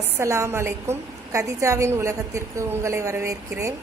அஸ்ஸலாம் அலைக்கும். கதிஜாவின் உலகத்திற்கு உங்களை வரவேற்கிறேன்.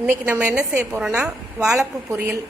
இன்றைக்கி நம்ம என்ன செய்ய போகிறோன்னா வாழைப்பூ பொரியல்.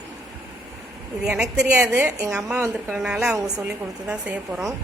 இது எனக்கு தெரியாது, எங்கள் அம்மா வந்திருக்கிறனால அவங்க சொல்லி கொடுத்து தான் செய்ய போகிறோம்.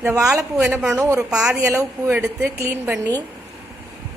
இந்த வாழைப்பூ என்ன பண்ணணும், ஒரு பாதி அளவு பூ எடுத்து க்ளீன் பண்ணி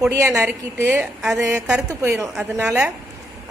பொடியாக நறுக்கிட்டு அது கருத்து போயிடும். அதனால்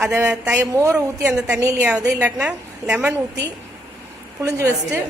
அதை மோரை ஊற்றி அந்த தண்ணியிலையாவது இல்லாட்டினா லெமன் ஊற்றி புளிஞ்சு வச்சுட்டு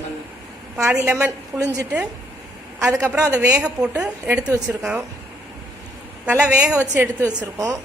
பாதி லெமன் புளிஞ்சிட்டு அதுக்கப்புறம் அதை வேக போட்டு எடுத்து வச்சுருக்கோம். நல்லா வேக வச்சு எடுத்து வச்சுருக்கோம்.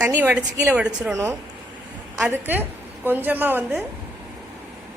தண்ணி வடித்து கீழே வடிச்சிடணும். அதுக்கு கொஞ்சமாக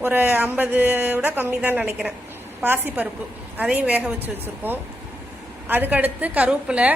ஒரு 50 விட கம்மி தான் நினைக்கிறேன் பாசிப்பருப்பு, அதையும் வேக வச்சு வச்சுருக்கோம். அதுக்கடுத்து கருவேப்பிலை,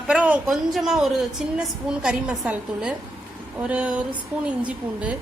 அப்புறம் கொஞ்சமாக ஒரு சின்ன ஸ்பூன் கறி மசால் தூள், ஒரு ஸ்பூன் இஞ்சி பூண்டு,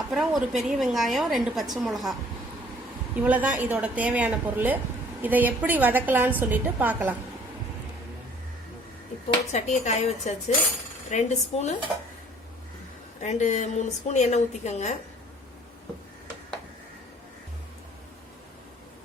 அப்புறம் ஒரு பெரிய வெங்காயம், 2 பச்சை மிளகா. இவ்வளோதான் இதோட தேவையான பொருள். இதை எப்படி வதக்கலான்னு சொல்லிட்டு பார்க்கலாம். இப்போது சட்டியை காய வச்சாச்சு. 2-3 ஸ்பூன் எண்ணெய் ஊற்றிக்கோங்க.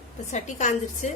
இப்போ சட்டி காஞ்சிருச்சு.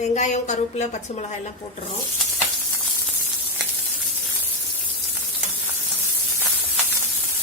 வெங்காயம், கருவேப்பிலை, பச்சை மிளகாய் எல்லாம் போட்டுறோம்.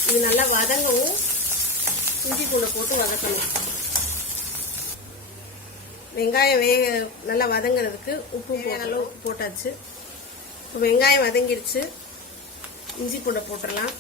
இது நல்லா வதங்கவும் இஞ்சி பூண்டை போட்டு வதக்கணும். வெங்காயம் நல்லா வதங்கிறதுக்கு உப்பு போட்டாச்சு. இப்போ வெங்காயம் வதங்கிருச்சு. இஞ்சி பூண்டை போட்டுடலாம்.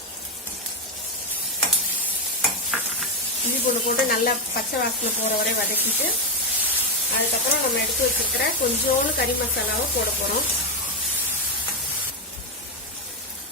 இஞ்சி பூண்டை போட்டு நல்லா பச்சை வாசனை போகிற வரை வதக்கிட்டு அதுக்கப்புறம் நம்ம எடுத்து வச்சுருக்கிற கொஞ்சோண்டு கறி மசாலாவை போட போகிறோம்.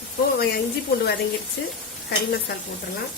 இப்போது இஞ்சி பூண்டு வதங்கிருச்சு. கறி மசாலா போட்டுடலாம்.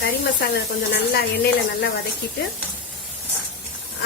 கறி மசாலா கொஞ்சம் நல்லா எண்ணெயில் நல்லா வதக்கிட்டு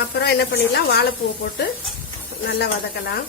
அப்புறம் என்ன பண்ணிடலாம், வாழைப்பூவை போட்டு நல்லா வதக்கலாம்.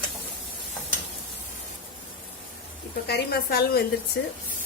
இப்போ கறி மசாலும் வெந்துருச்சு.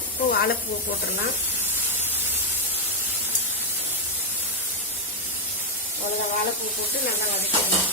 இப்போ வாழைப்பூவை போட்டுடலாம். அவ்வளோதான், வாழைப்பூ போட்டு நல்லா வதக்கிடலாம்.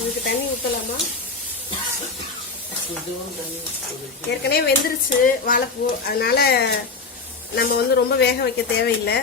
இதுக்கு தண்ணி ஊற்றலாமா? ஏற்கனவே வெந்துருச்சு வாழைப்பூ, அதனால நம்ம ரொம்ப வேக வைக்க தேவையில்லை.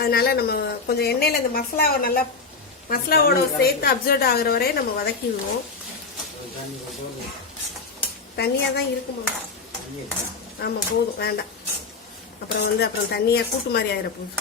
அதனால நம்ம கொஞ்சம் எண்ணெயில் இந்த மசாலாவோட சேர்த்து அப்சர்வ் ஆகுற வரையும் நம்ம வதக்கிடுவோம். தண்ணியாக தான் இருக்குமா? ஆமாம், போதும், வேண்டாம். அப்புறம் தண்ணியாக கூட்டு மாதிரி ஆகிட போகுது.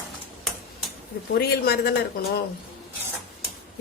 இது பொரியல் மாதிரி தானே இருக்கணும்.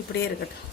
இப்படியே இருக்கட்டும்.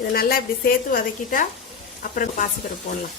இதை நல்லா இப்படி சேர்த்து வதக்கிட்டா அப்புறம் பாசிப்பருப்பு போடலாம்.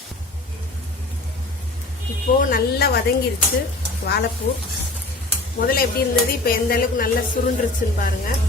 இப்போது நல்லா வதங்கிருச்சு வாழைப்பூ. முதல்ல எப்படி இருந்தது, இப்போ எந்த அளவுக்கு நல்லா சுருண்டுருச்சுன்னு பாருங்கள்.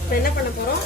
இப்போ என்ன பண்ண போகிறோம்,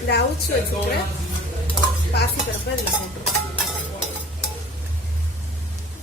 இந்த அவிச்சு வச்சுக்கிற பாசிப்பருப்பை இதில் போட்டுருவோம்.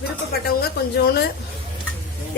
விருப்பப்பட்டவங்க கொஞ்சோன்னு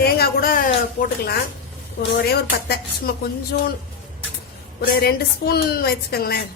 தேங்காய் கூட போட்டுக்கலாம். ஒரே ஒரு பத்தை, சும்மா கொஞ்சோன்னு ஒரு 2 ஸ்பூன் வச்சுக்கோங்களேன்.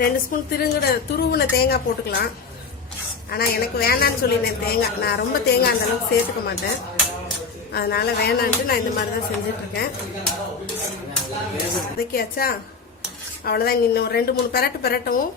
2 ஸ்பூன் துருவின தேங்காய் போட்டுக்கலாம். ஆனால் எனக்கு வேணான்னு சொல்லினேன் தேங்காய். நான் ரொம்ப தேங்காய் அந்த அளவுக்கு சேர்த்துக்க மாட்டேன். அதனால் வேணான்ட்டு நான் இந்த மாதிரி தான் செஞ்சிட்ருக்கேன். அதுக்காச்சா அவ்வளோதான். இன்னும் 2-3 பெரட்டவும்.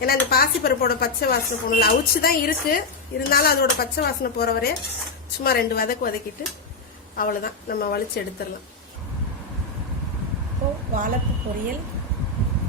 ஏன்னா இந்த பாசிப்பருப்போட பச்சை வாசனை போகணும்ல. அவிச்சு தான் இருக்குது, இருந்தாலும் அதோட பச்சை வாசனை போகிற வரையே சும்மா 2 வதக்கிட்டு அவ்வளோதான், நம்ம வலிச்சு எடுத்துடலாம். இப்போது வாழைப்பூ பொரியல்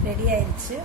ரெடி ஆயிடுச்சு.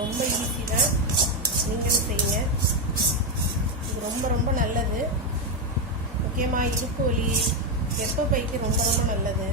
ரொம்ப ஈஸி தான், நீங்களும் செய்யுங்க. இது ரொம்ப ரொம்ப நல்லது. முக்கியமாக இடுப்பு வலி, கர்ப்பப்பைக்கு ரொம்ப ரொம்ப நல்லது.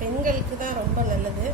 பெண்களுக்கு தான் ரொம்ப நல்லது.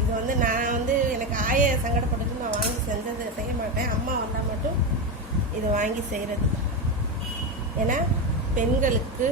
இது நான் எனக்கு ஆய சங்கடப்பட்டு நான் வாங்கி செய்ய மாட்டேன். அம்மா வந்தால் மட்டும் இது வாங்கி செய்கிறது. ஏன்னா பெண்களுக்கு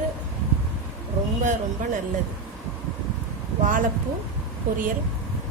ரொம்ப ரொம்ப நல்லது. வாழைப்பூ பொரியல்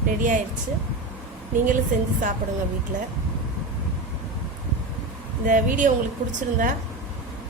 ரெடி ஆயிடுச்சு. நீங்களும் செஞ்சு சாப்பிடுங்க வீட்டில். இந்த வீடியோ உங்களுக்கு பிடிச்சிருந்தா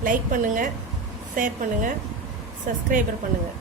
லைக் பண்ணுங்கள், ஷேர் பண்ணுங்கள், சப்ஸ்கிரைபர் பண்ணுங்கள்.